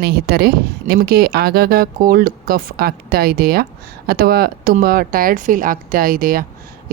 ಸ್ನೇಹಿತರೆ, ನಿಮಗೆ ಆಗಾಗ ಕೋಲ್ಡ್ ಕಫ್ ಆಗ್ತಾ ಇದೆಯಾ ಅಥವಾ ತುಂಬ ಟಯರ್ಡ್ ಫೀಲ್ ಆಗ್ತಾ ಇದೆಯಾ?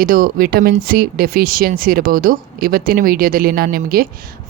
ಇದು ವಿಟಮಿನ್ ಸಿ ಡೆಫಿಷಿಯನ್ಸಿ ಇರಬಹುದು. ಇವತ್ತಿನ ವಿಡಿಯೋದಲ್ಲಿ ನಾನು ನಿಮಗೆ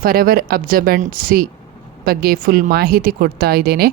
ಫಾರೆವರ್ ಅಬ್ಸರ್ಬೆಂಟ್ ಸಿ ಬಗ್ಗೆ ಫುಲ್ ಮಾಹಿತಿ ಕೊಡ್ತಾ ಇದ್ದೇನೆ.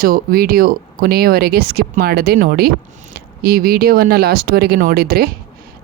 ಸೊ ವಿಡಿಯೋ ಕೊನೆಯವರೆಗೆ ಸ್ಕಿಪ್ ಮಾಡದೆ ನೋಡಿ. ಈ ವಿಡಿಯೋವನ್ನು ಲಾಸ್ಟ್ವರೆಗೆ ನೋಡಿದರೆ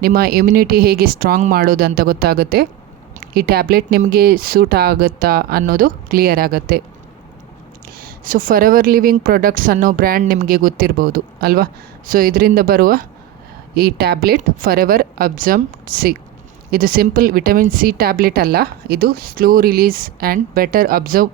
ನಿಮ್ಮ ಇಮ್ಯುನಿಟಿ ಹೇಗೆ ಸ್ಟ್ರಾಂಗ್ ಮಾಡೋದು ಅಂತ ಗೊತ್ತಾಗುತ್ತೆ. ಈ ಟ್ಯಾಬ್ಲೆಟ್ ನಿಮಗೆ ಸೂಟ್ ಆಗುತ್ತಾ ಅನ್ನೋದು ಕ್ಲಿಯರ್ ಆಗುತ್ತೆ. ಸೊ ಫಾರೆವರ್ ಲಿವಿಂಗ್ ಪ್ರಾಡಕ್ಟ್ಸ್ ಅನ್ನೋ ಬ್ರ್ಯಾಂಡ್ ನಿಮಗೆ ಗೊತ್ತಿರ್ಬೋದು ಅಲ್ವಾ? ಸೊ ಇದರಿಂದ ಬರುವ ಈ ಟ್ಯಾಬ್ಲೆಟ್ ಫಾರೆವರ್ ಅಬ್ಸರ್ಬ್ ಸಿ, ಇದು ಸಿಂಪಲ್ ವಿಟಮಿನ್ ಸಿ ಟ್ಯಾಬ್ಲೆಟ್ ಅಲ್ಲ, ಇದು slow release and better absorb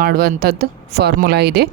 ಮಾಡುವಂಥದ್ದು ಫಾರ್ಮುಲಾ ಇದೆ.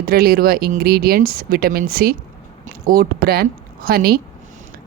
ಇದರಲ್ಲಿರುವ ingredients vitamin C, oat bran, honey,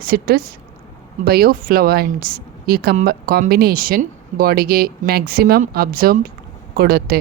citrus, bioflavonoids. ಈ ಕಾಂಬಿನೇಷನ್ ಬಾಡಿಗೆ ಮ್ಯಾಕ್ಸಿಮಮ್ ಅಬ್ಸರ್ವ್ ಕೊಡುತ್ತೆ.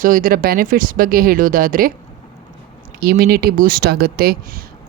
ಸೊ ಇದರ ಬೆನಿಫಿಟ್ಸ್ ಬಗ್ಗೆ ಹೇಳೋದಾದರೆ ಇಮ್ಯುನಿಟಿ ಬೂಸ್ಟ್ ಆಗುತ್ತೆ,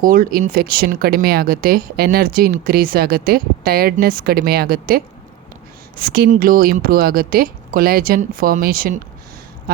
ಕೋಲ್ಡ್ ಇನ್ಫೆಕ್ಷನ್ ಕಡಿಮೆ ಆಗುತ್ತೆ, ಎನರ್ಜಿ ಇನ್ಕ್ರೀಸ್ ಆಗುತ್ತೆ, ಟಯರ್ಡ್ನೆಸ್ ಕಡಿಮೆ ಆಗುತ್ತೆ, ಸ್ಕಿನ್ ಗ್ಲೋ ಇಂಪ್ರೂವ್ ಆಗುತ್ತೆ, ಕೊಲಾಜನ್ ಫಾರ್ಮೇಷನ್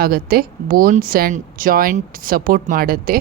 ಆಗುತ್ತೆ, ಬೋನ್ಸ್ ಆ್ಯಂಡ್ ಜಾಯಿಂಟ್ ಸಪೋರ್ಟ್ ಮಾಡುತ್ತೆ,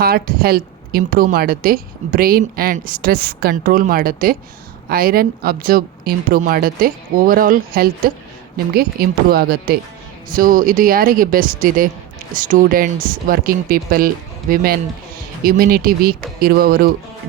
ಹಾರ್ಟ್ ಹೆಲ್ತ್ ಇಂಪ್ರೂವ್ ಮಾಡುತ್ತೆ, ಬ್ರೈನ್ ಆ್ಯಂಡ್ ಸ್ಟ್ರೆಸ್ ಕಂಟ್ರೋಲ್ ಮಾಡುತ್ತೆ, ಐರನ್ ಅಬ್ಸರ್ವ್ ಇಂಪ್ರೂವ್ ಮಾಡುತ್ತೆ, ಓವರಾಲ್ ಹೆಲ್ತ್ ನಿಮಗೆ ಇಂಪ್ರೂವ್ ಆಗುತ್ತೆ. ಸೊ ಇದು ಯಾರಿಗೆ ಬೆಸ್ಟ್ ಇದೆ? Students, working people, women, immunity weak ಇರುವವರು,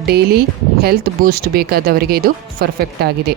ಡೈಲಿ ಹೆಲ್ತ್ ಬೂಸ್ಟ್ ಬೇಕಾದವರಿಗೆ ಇದು ಪರ್ಫೆಕ್ಟ್ ಆಗಿದೆ.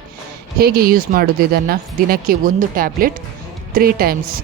ಹೇಗೆ ಯೂಸ್ ಮಾಡೋದು ಇದನ್ನು? ದಿನಕ್ಕೆ 1 ಟ್ಯಾಬ್ಲೆಟ್ 3 ಟೈಮ್ಸ್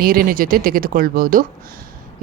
ನೀರಿನ ಜೊತೆ ತೆಗೆದುಕೊಳ್ಬೋದು.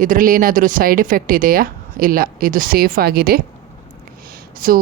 ಇದರಲ್ಲಿ ಏನಾದರೂ ಸೈಡ್ ಎಫೆಕ್ಟ್ ಇದೆಯಾ? ಇಲ್ಲ, ಇದು ಸೇಫ್ ಆಗಿದೆ. ಸೊ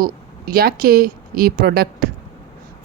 ಯಾಕೆ ಈ ಪ್ರಾಡಕ್ಟ್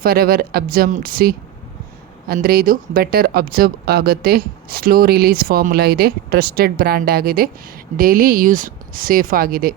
ಫಾರೆವರ್ ಅಬ್ಸರ್ಬ್ ಸಿ ಅಂದರೆ ಇದು ಬೆಟರ್ ಅಬ್ಸರ್ವ್ ಆಗುತ್ತೆ, ಸ್ಲೋ ರಿಲೀಸ್ ಫಾರ್ಮುಲಾ ಇದೆ, ಟ್ರಸ್ಟೆಡ್ ಬ್ರ್ಯಾಂಡ್ ಆಗಿದೆ, ಡೈಲಿ ಯೂಸ್ ಸೇಫ್ ಆಗಿದೆ.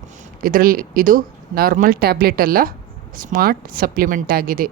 ಇದು ನಾರ್ಮಲ್ ಟ್ಯಾಬ್ಲೆಟ್ ಅಲ್ಲ, ಸ್ಮಾರ್ಟ್ ಸಪ್ಲಿಮೆಂಟ್ ಆಗಿದೆ.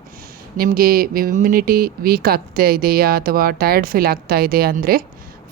ನಿಮಗೆ ಇಮ್ಯುನಿಟಿ ವೀಕ್ ಆಗ್ತಾ ಇದೆಯಾ ಅಥವಾ ಟಯರ್ಡ್ ಫೀಲ್ ಆಗ್ತಾ ಇದೆ ಅಂದರೆ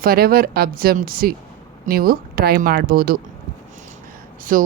ಫಾರೆವರ್ ಅಬ್ಸರ್ಬ್ ಸಿ ನೀವು ಟ್ರೈ ಮಾಡ್ಬೋದು. ಸೊ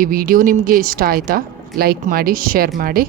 ಈ ವಿಡಿಯೋ ನಿಮಗೆ ಇಷ್ಟ ಆಯಿತಾ? ಲೈಕ್ ಮಾಡಿ, ಶೇರ್ ಮಾಡಿ,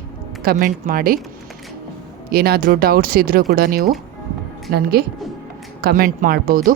ಕಮೆಂಟ್ ಮಾಡಿ. ಏನಾದರೂ ಡೌಟ್ಸ್ ಇದ್ದರೂ ಕೂಡ ನೀವು ನನಗೆ ಕಮೆಂಟ್ ಮಾಡ್ಬೋದು.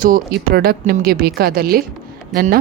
ಸೊ ಈ ಪ್ರಾಡಕ್ಟ್ ನಿಮಗೆ ಬೇಕಾದಲ್ಲಿ ನನ್ನ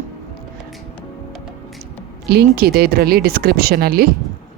ಲಿಂಕ್ ಇದೆ, ಇದರಲ್ಲಿ ಡಿಸ್ಕ್ರಿಪ್ಷನಲ್ಲಿ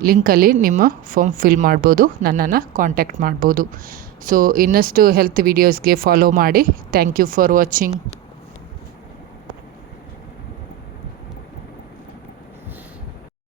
ಲಿಂಕಲ್ಲಿ ನಿಮ್ಮ ಫಾರ್ಮ್ ಫಿಲ್ ಮಾಡ್ಬೋದು, ನನ್ನನ್ನು ಕಾಂಟ್ಯಾಕ್ಟ್ ಮಾಡ್ಬೋದು. ಸೊ ಇನ್ನಷ್ಟು ಹೆಲ್ತ್ ವೀಡಿಯೋಸ್ಗೆ ಫಾಲೋ ಮಾಡಿ. Thank you for watching.